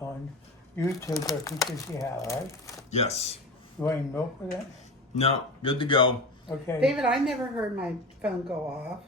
on YouTube, but teaches you how, right? Yes. You want any milk with that? No, good to go. Okay. David, I never heard my phone go off,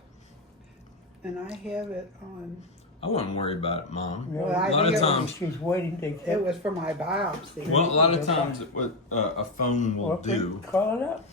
and I have it on. I wouldn't worry about it, Mom. Yeah, Well, I a lot of think times, she's waiting to get. It was for my biopsy. well, a lot of times, what a phone will do. Call it up.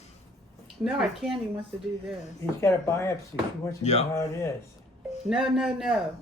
No, I can't. He wants to do this. He's got a biopsy. She wants to Yeah. know how it is. No.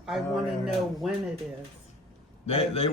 I Oh, want to no, know no. when it is. They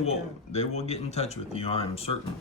will get in touch with you. I'm certain.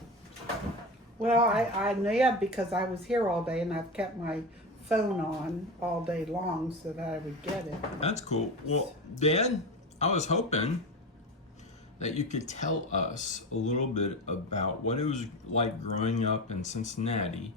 Well, I know because I was here all day and I've kept my phone on all day long so that I would get it. That's cool. Well, Dad, I was hoping that you could tell us a little bit about what it was like growing up in Cincinnati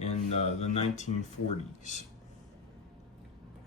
in the 1940s.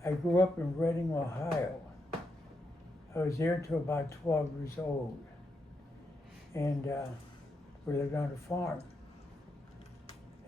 I grew up in Reading, Ohio. I was there until about 12 years old. And we lived on a farm.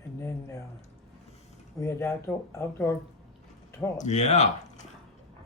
And then we had outdoor toilets. Yeah.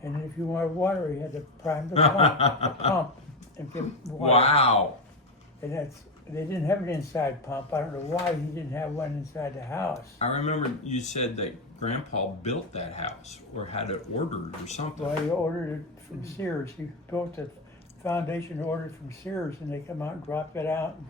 And if you wanted water, you had to prime the pump and get water. Wow. And they didn't have an inside pump. I don't know why he didn't have one inside the house. I remember you said that Grandpa built that house or had it ordered or something. Well, he ordered it from Sears. He built the foundation, ordered from Sears, and they come out and drop it out. And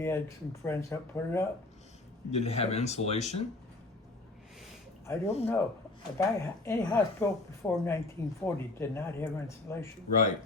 he had some friends that put it up. Did it have insulation? I don't know. About any house built before 1940 did not have insulation. Right.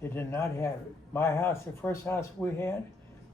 They did not have it. My house, the first house we had,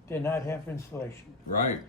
did not have insulation. Right.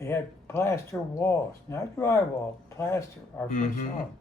It had plaster walls, not drywall, plaster, our first home.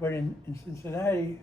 But in Cincinnati,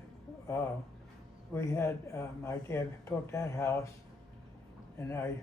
we had, my dad built that house, and I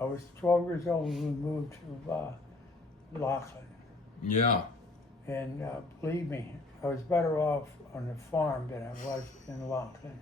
was 12 years old when we moved to Laughlin. Yeah. And believe me, I was better off on the farm than I was in Laughlin.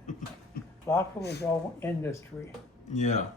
Laughlin was all industry. Yeah.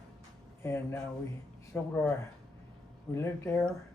And we lived there,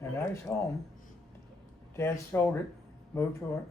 a nice home. Dad sold it, moved to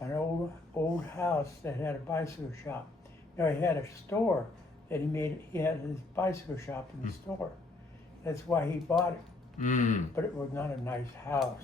an old house that had a bicycle shop. You know, he had a store that he had his bicycle shop in the store. That's why he bought it. Mm. But it was not a nice house.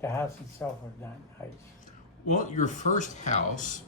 The house itself was not nice. Well, your first house,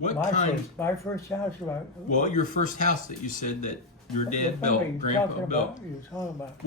My first house was. Well, your first house that you said that your dad built, Grandpa built. You was talking about.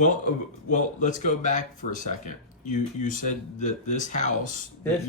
Well, let's go back for a second. You said that this house that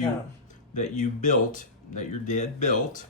you built, that your dad built.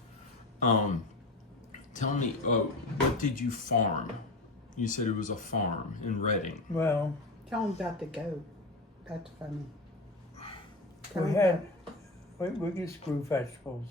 Tell me, what did you farm? You said it was a farm in Reading. Well, Tell him about the goat. That's funny. we just grew vegetables.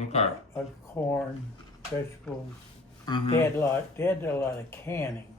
Okay. Corn, vegetables. Mm-hmm. Dad did a lot of canning.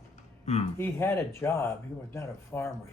Mm. He had a job. He was not a farmer.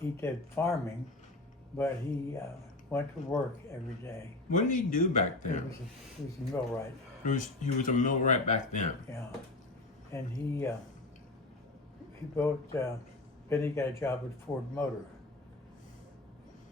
He did farming, but he went to work every day. What did he do back then? He was a millwright. He was a millwright back then. Yeah, and he built. Then he got a job at Ford Motor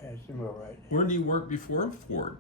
as a millwright. Where did he work before Ford?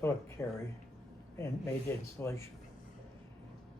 Philip Carey, and made the installation.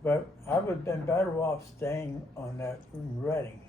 But I would have been better off staying on that in Reading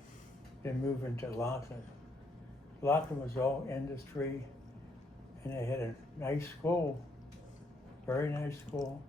than moving to Laughlin. Laughlin was all industry, and they had a nice school, very nice school.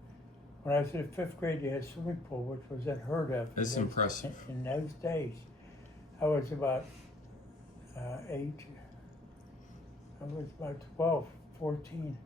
When I was in 5th grade, they had a swimming pool, which was unheard of. That's impressive. In those days. I was about 8, I was about 12, 14,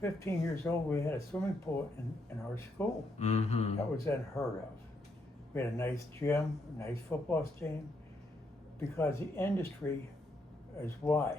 15 years old. We had a swimming pool in our school. Mm-hmm. That was unheard of. We had a nice gym, a nice football team, because the industry is why.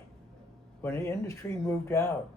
When the industry moved out,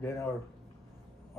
then our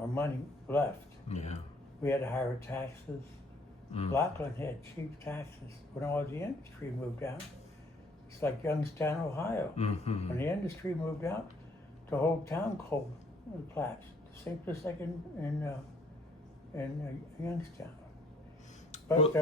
money left. Yeah. We had higher taxes. Mm. Laughlin had cheap taxes. When all the industry moved out, it's like Youngstown, Ohio. Mm-hmm. When the industry moved out, the whole town collapsed. Same just like in Youngstown. But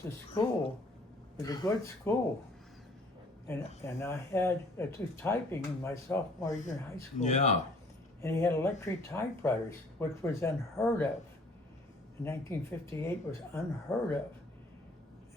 the school was a good school, and I had typing in my sophomore year in high school. Yeah. And he had electric typewriters, which was unheard of. in 1958 was unheard of.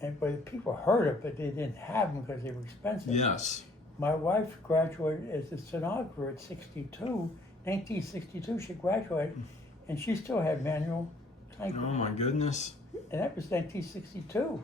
And but people heard of it, they didn't have them because they were expensive. Yes. My wife graduated as a stenographer at 1962 she graduated, and she still had manual typing. Oh my goodness. And that was 1962.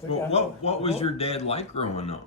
But Well, what was your dad like growing up?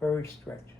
Very strict.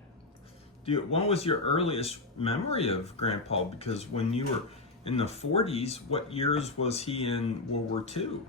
What was your earliest memory of Grandpa? Because when you were in the 40s, what years was he in World War II?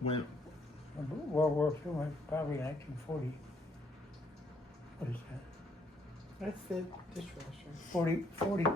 When World War II was probably 1940. What is that? That's the dishwasher. 40. I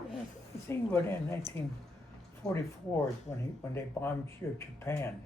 think he went in 1944 is when they bombed Japan.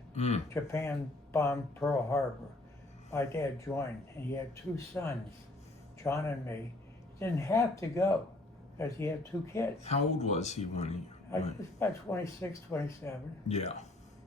Japan bombed Pearl Harbor. My dad joined, and he had 2 sons, John and me. He didn't have to go because he had 2 kids. How old was he when he I went? was about 26, 27. Yeah.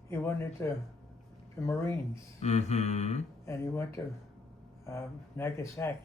He went into the Marines, Mm-hmm. and he went to Nagasaki.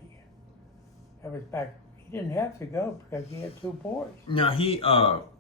That was back. He didn't have to go because he had 2 boys. Now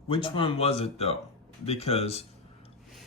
which one was it though? Because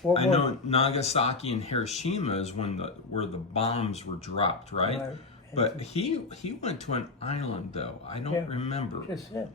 World I War- know Nagasaki and Hiroshima is where the bombs were dropped, right? Right. But he went to an island though. I don't Yeah. remember. Just said.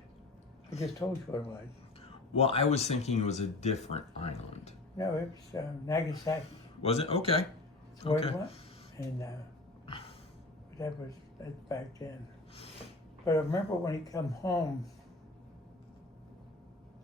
I just told you what it was. Well, I was thinking it was a different island. No, it's Nagasaki. Was it? Okay. That's where Okay. he went. And that's back then. But I remember when he come home,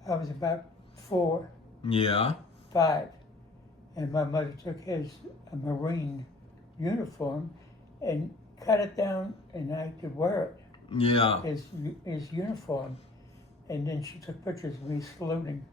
I was about 4, Yeah. 5, and my mother took his Marine uniform and cut it down, and I could wear it, Yeah. his uniform, and then she took pictures of me saluting.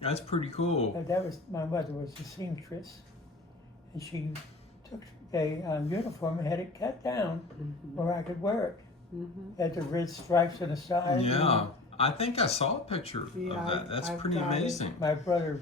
That's pretty cool. That was, my mother was a seamstress, and she took the uniform and had it cut down where I could wear it. Had the red stripes on the side. Yeah. I think I saw a picture of Yeah, that. That's I've pretty got it. amazing. My brother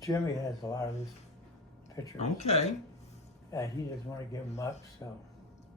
Jimmy has a lot of his pictures. Okay. He doesn't want to give them up, so.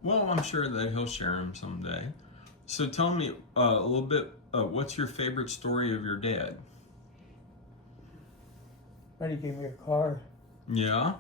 Well, I'm sure that he'll share them someday. So tell me a little bit, what's your favorite story of your dad? But he gave me a car. Yeah?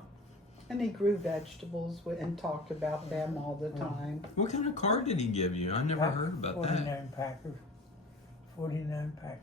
And he grew vegetables and talked about them all the time. What kind of car did he give you? I never heard about 49 that. Packard. 49 Packard.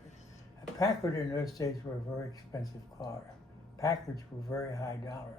A Packard in those days were a very expensive car. Packards were very high dollar.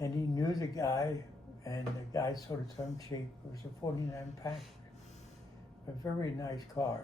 And he knew the guy, and the guy sort of told him cheap. It was a 49 Packard. A very nice car.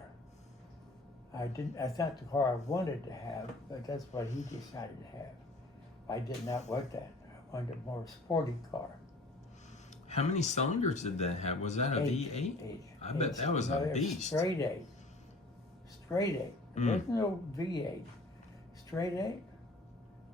That's not the car I wanted to have, but that's what he decided to have. I did not want that. I wanted a more sporty car. How many cylinders did that have? Was that a V8? 8. I bet that was a beast. Straight 8. Straight 8. There's no V8. Straight 8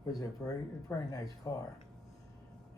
was a very, very nice car.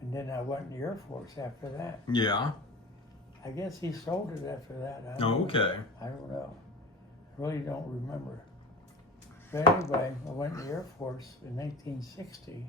And then I went in the Air Force after that. Yeah. I guess he sold it after that. Oh, okay. I don't know. I really don't remember. But anyway, I went in the Air Force in 1960,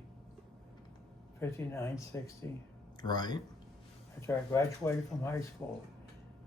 59, 60. Right. After I graduated from high school.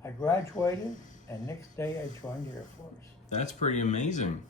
I graduated, and next day I joined the Air Force. That's pretty amazing.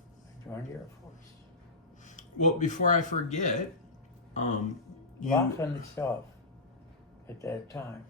I joined the Air Force. Well, before I forget, Laughlin itself, at that time,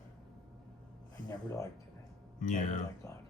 I never liked it. Yeah. Never liked Laughlin.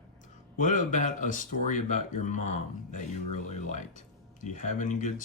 What about a story about your mom that you really liked? Do you have any good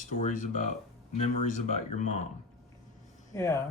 memories about your mom? Yeah.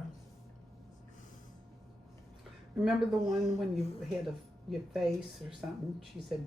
Remember the one when you had your face or something? She said,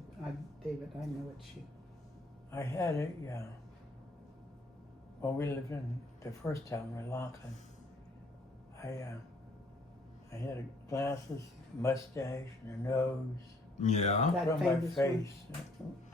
David, I know it's you. I had it, yeah. Well, we lived in the first town in Laughlin. I had glasses, mustache, and a nose. Yeah. That Put on my famous face,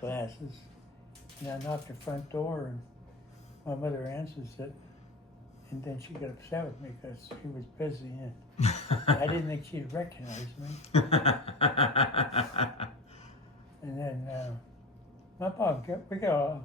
glasses. And I knocked the front door, and my mother answers it. And then she got upset with me because she was busy, and I didn't think she'd recognize me. And then my mom, we got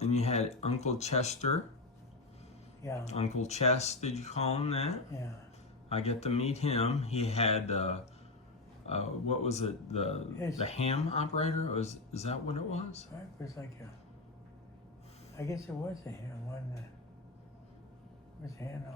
And you had Uncle Chester. yeah, Uncle Chess, did you call him that? yeah. I get to meet him. He had, what was it? The ham operator? Is that what it was? It was like I guess it was a him, wasn't it? was Hannah.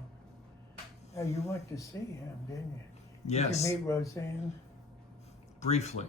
Oh, you went to see him, didn't you? Yes. Did you meet Roseanne? Briefly.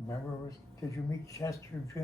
Remember, did you meet Chester Jr.?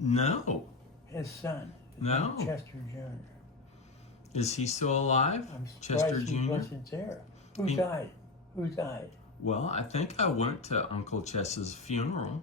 No. His son. No. Chester Jr. Is he still alive? I'm Chester surprised he Jr.? wasn't there. Who He- died? Who died? Well, I think I went to Uncle Chess's funeral.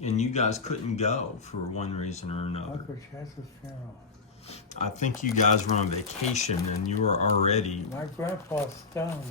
And you guys couldn't go for one reason or another. Uncle Chester's funeral. I think you guys were on vacation and you were already. My grandpa Stone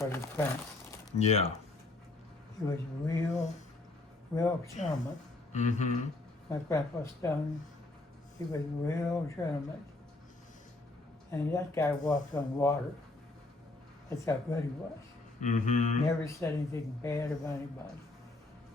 was a prince. Yeah. He was real gentleman. Mm-hmm. My grandpa Stone, he was real gentleman. And that guy walked on water. That's how good he was. Mm-hmm. Never said anything bad about anybody.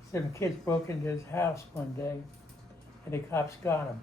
Some kids broke into his house one day, and the cops got him.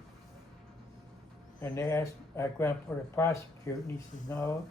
And they asked my grandpa to prosecute, and he said, no.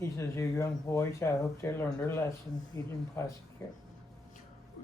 He says, they're young boys, I hope they learn their lesson. He didn't prosecute.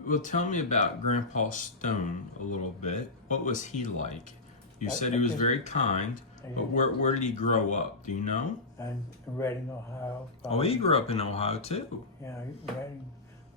Well, tell me about Grandpa Stone a little bit. What was he like? You said he was very kind, but where did he grow up? Do you know? In Reading, Ohio. Oh, he grew up in Ohio too. Yeah, Reading.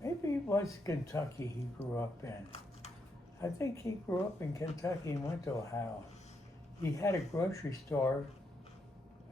Maybe it was Kentucky he grew up in. I think he grew up in Kentucky and went to Ohio. He had a grocery store,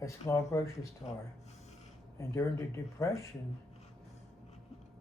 a small grocery store, and during the Depression,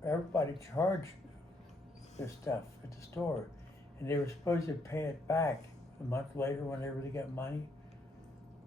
everybody charged the stuff at the store, and they were supposed to pay it back a month later whenever they got money,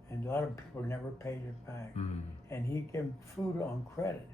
and a lot of people never paid it back. Mm. And he gave them food on credit.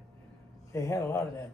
They had a lot of that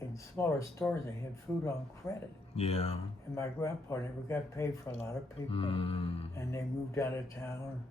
in smaller stores. They had food on credit. Yeah. And my grandpa never got paid for a lot of people. Mm. And they moved out of town.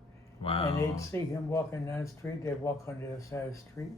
Wow. And they'd see him walking down the street. They'd walk on the other side of the street.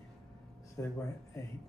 So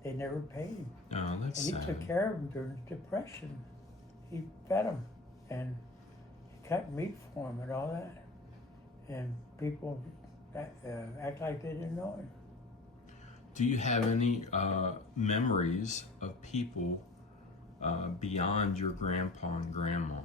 they never paid him. Oh, that's And he sad. took care of them during the Depression. He fed them and he cut meat for them and all that. And people act like they didn't know him. Do you have any memories of people beyond your grandpa and grandma?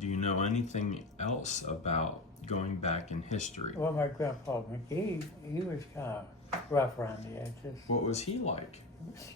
Do you know anything else about going back in history? Well, my grandpa McGee, he was kind of rough around the edges. What was he like?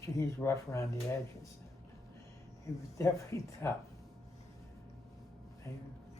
He's rough around the edges. He was definitely tough.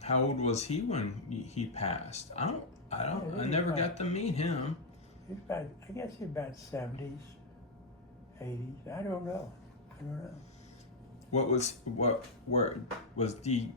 How old was he when he passed? I never got to meet him. He's about, I guess he's about 70s, 80s. I don't know.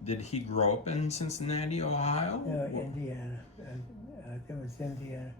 Did he grow up in Cincinnati, Ohio? No, Indiana. I think it was Indiana.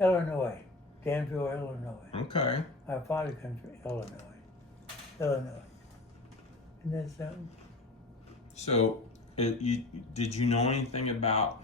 Illinois. Danville, Illinois. Okay. My father comes from Illinois. Isn't that something? So, did you know anything about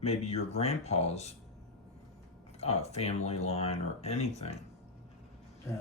maybe your grandpa's family line or anything? No.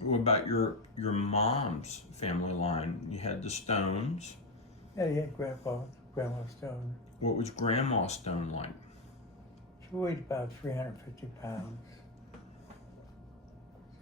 What about your mom's family line? You had the Stones. Yeah, he had Grandma Stone. What was Grandma Stone like? She weighed about 350 pounds.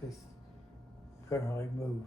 Just couldn't hardly move.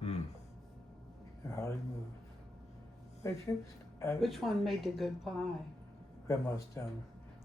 Hmm. Couldn't hardly move. But she was, Which one made the good pie? Grandma Stone.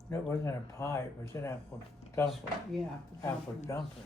No, it wasn't a pie. It was an apple dumpling. Yeah. the Apple dumplings. dumpling.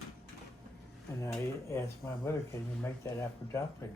And I asked my mother, can you make that apple dumpling?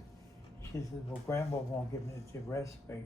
She said, well, Grandma won't give me the recipe.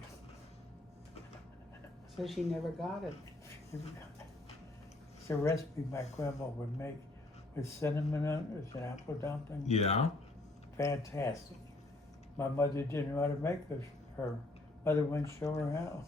So she never got it. It's a recipe my grandma would make with cinnamon on it. It's an apple dumpling. Yeah. Fantastic. My mother didn't know how to make this. Her mother wouldn't show her how.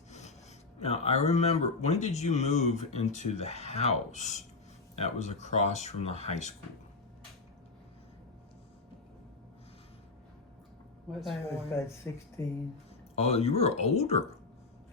Now, I remember, when did you move into the house that was across from the high school? What's I was for? about 16, Oh, you were older.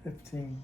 15.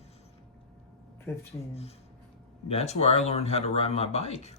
That's where I learned how to ride my bike.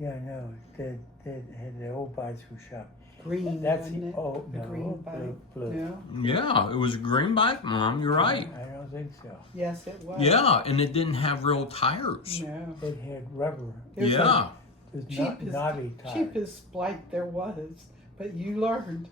Yeah, I know. They had the old bicycle shop. Green, That's wasn't the it? old, The no, green bike. blue. No? Yeah, it was a green bike, Mom. You're right. I don't think so. Yes, it was. Yeah, and it didn't have real tires. No. It had rubber. It was Yeah. It was Cheapest, knobby tires. cheapest bike there was, but you learned.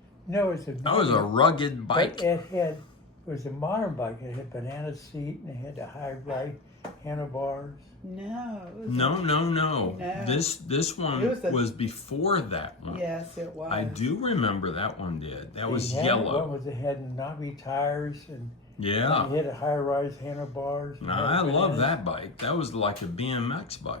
No, it's a That was a rugged But bike. it was a modern bike. It had banana seat and it had the high right. handlebars? No. It was No. No. This one It was was before that one. Yes, it was. I do remember that one did. That was What yellow. was it? Had knobby tires and Yeah. it had a high-rise handlebars. and Now, I had love bananas. that bike. That was like a BMX bike.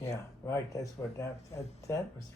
Yeah, right. That's what that was.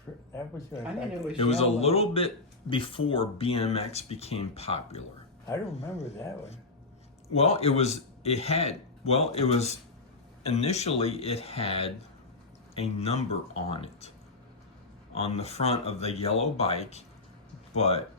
Good. I mean, it was It was a yellow. little bit before BMX became popular. I don't remember that one. Well, initially it had a number on it on the front of the yellow bike, but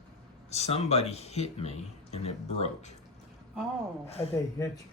somebody hit me and it broke. Oh. How'd they hit you?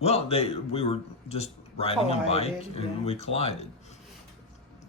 Well, we were just riding a bike Collided, and yeah. we collided.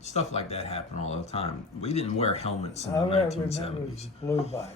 Stuff like that happened all the time. We didn't wear helmets in the All I remember was 1970s. a blue bike.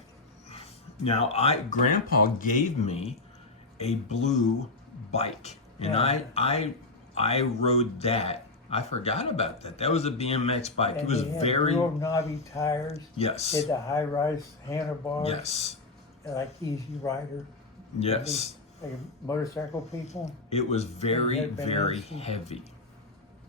Now, Grandpa gave me a blue bike, and Yeah. I rode that. I forgot about that. That was a BMX bike. And It was they had very real knobby tires. yes, Had the high-rise handlebars. yes, Like Easy Rider. yes. Like motorcycle people. It was very had very bananas. heavy.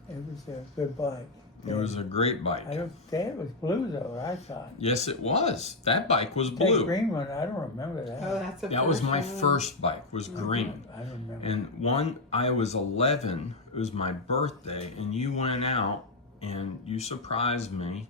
It was a good bike. It was a great bike. I don't think it was blue though. I thought. Yes, it was. That bike was That blue. green one, I don't remember that. Oh, that's a That was my one. first bike. Was green. I don't remember. And I was 11. It was my birthday, and you went out and you surprised me,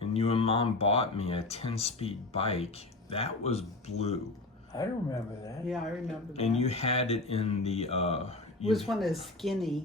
and you and Mom bought me a 10-speed bike. That was blue, I don't remember that. Yeah, I remember that. and you had it in the. It was one of the skinny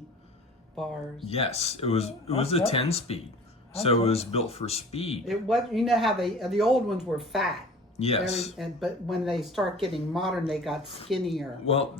bars. Yes, it was. It was a 10-speed, so it was built for speed. It was. You know how the old ones were fat. Yes. But when they start getting modern, they got skinnier. Well,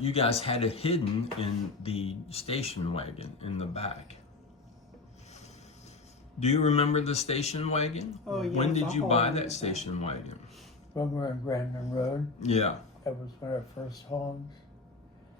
you guys had it hidden in the station wagon in the back. Do you remember the station wagon? Oh, yeah. When it was did a you hole buy in that the station wagon? When we were on Grandin Road, Yeah. that was one of our first homes.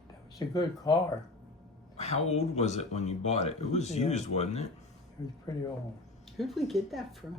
That was a good car. How old was it when you bought it? It was Yeah. used, wasn't it? It was pretty old. Who'd we get that from?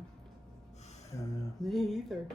I don't know. Me either.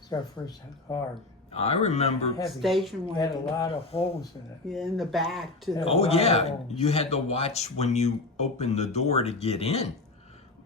It's our first car. I remember. Heavy. Station It had a wagon. lot of holes in it. Yeah, in the back too. Yeah. Oh Wow. yeah, you had to watch when you opened the door to get in.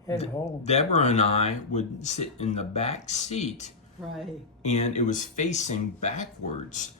It had holes. Deborah and I would sit in the back seat, Right. and it was facing backwards,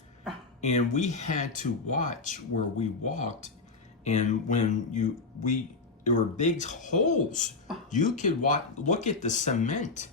and we had to watch where we walked. And when there were big holes. You could look at the cement.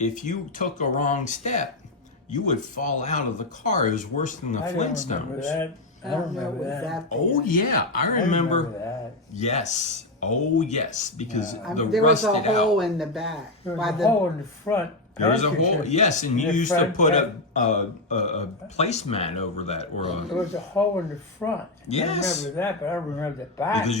If you took a wrong step, you would fall out of the car. It was worse than the I don't remember Flintstones. that. I don't know remember that. bad. Oh yeah, I I remember. that. Yes. Oh yes, because Yeah. the There was rusted a hole out. in the back. There was by a the, hole in the front. There was a entrance. hole. Yes, and you In the used to front put back. a placemat over that, or There was a hole in the front. Yes. I remember that, but I don't remember the back. because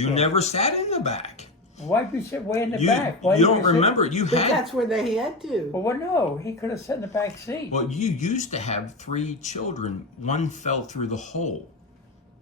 you though. never sat in the back. Why'd you sit way in the You back? Why you did don't sit- remember. You but had. that's where they had to. Well, no, he could have sat in the back seat. Well, you used to have 3 children. One fell through the hole.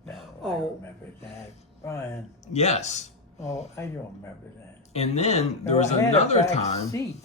No, I Oh. don't remember that, Brian. Yes. Oh, I don't remember that. And then there No, was I had another a back time. seat.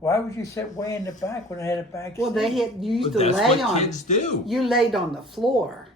Why would you sit way in the back when I had a back Well, seat? they had. You used But to that's lay what on. kids do. You laid on the floor.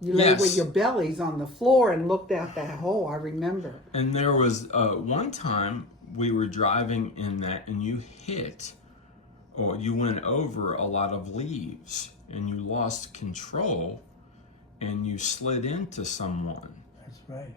You laid with Yes. your bellies on the floor and looked out that hole. I remember. And there was one time we were driving in that, and you hit, or you went over a lot of leaves, and you lost control, and you slid into someone. That's right.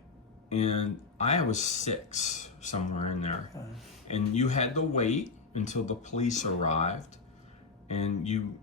And I was 6, somewhere in there. Uh, And you had to wait until the police arrived, and you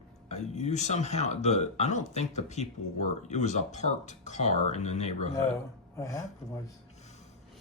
somehow, I don't think the people were, it was a parked car in the neighborhood. no, what happened was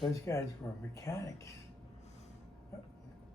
those guys were mechanics.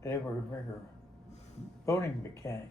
They were regular boating mechanics.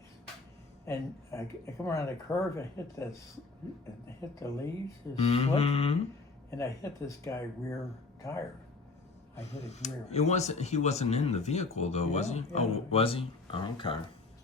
And I come around the curve and hit the leaves, it slipped, Mm-hmm. and I hit this guy rear tire. I hit his rear. He wasn't in the vehicle though, was Yeah, he? yeah. Oh, was he? Oh, okay.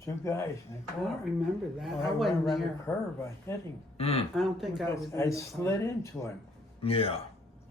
2 guys in the I don't car. remember that. When I I went wasn't around there. the curve, I hit him. Mm. I don't think I was. in I the slid into him, Yeah.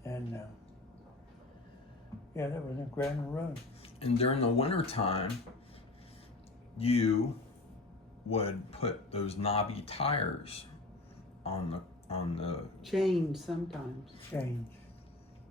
and yeah, that was in Grandin Road. And during the winter time, you would put those knobby tires on the Change sometimes. Change.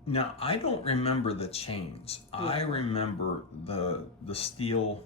Now I don't remember the chains. I remember the steel.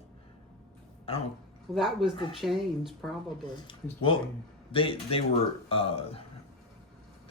I don't. Well, that was the chains, probably. Well, they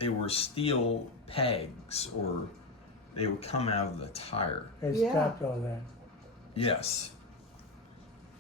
were steel pegs, or they would come out of the tire. They Yeah. stopped all that. Yes,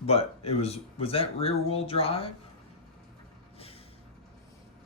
but was that rear wheel drive?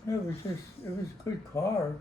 It was a good car.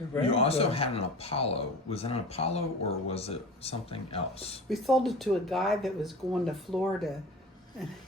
It ran You also good. had an Apollo. Was it an Apollo or was it something else? We sold it to a guy that was going to Florida,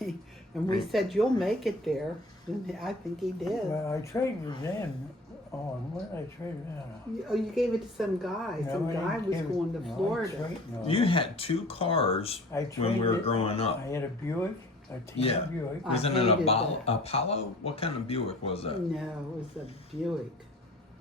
and we said, "You'll make it there." And I think he did. Well, I traded it in on, what did I trade it in on? You gave it to some guy. No, Some I guy didn't was give it- going to no, I Florida. no. You had two cars I when we were traded- growing up. I had a Buick, a tan Yeah. Buick. I Wasn't it hated Apollo? What kind of Buick was that? No, it was a Buick.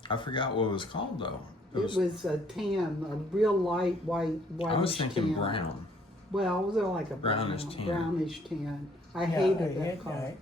I forgot what it was called though. It was a tan, a real light white. I was thinking tan. brown. Well, it was like a Brownish tan. brownish tan. I Yeah, hated I that hate car. that.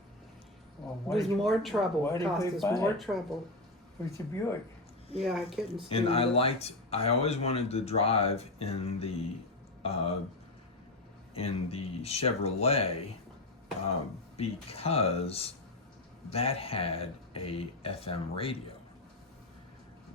Well, It why was did you- more trouble. Why It did cost we us buy more it? trouble. It was a Buick. Yeah, I couldn't stand And it. I always wanted to drive in the Chevrolet because that had a FM radio.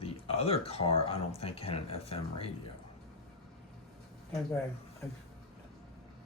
The other car, I don't think, had an FM radio. And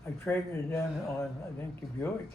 I traded it in on, I think, the Buick.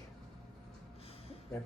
That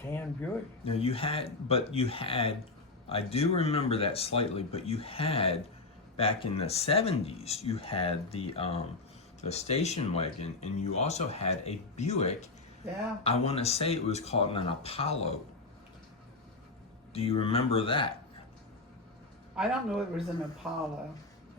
tan Buick. Now you had, I do remember that slightly, but you had, back in the 70s, you had the station wagon, and you also had a Buick. Yeah. I want to say it was called an Apollo. Do you remember that? I don't know if it was an Apollo.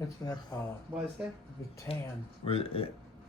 It's an Apollo. Was it? The tan.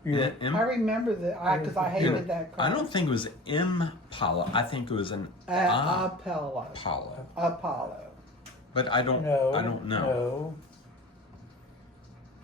Yeah. I remember that because I hated that car. I don't think it was Impala. I think it was an Apollo. Apollo. Apollo. But I don't No. know. No.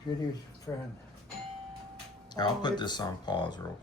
Judy's friend. I'll Oh, put it's- this on pause real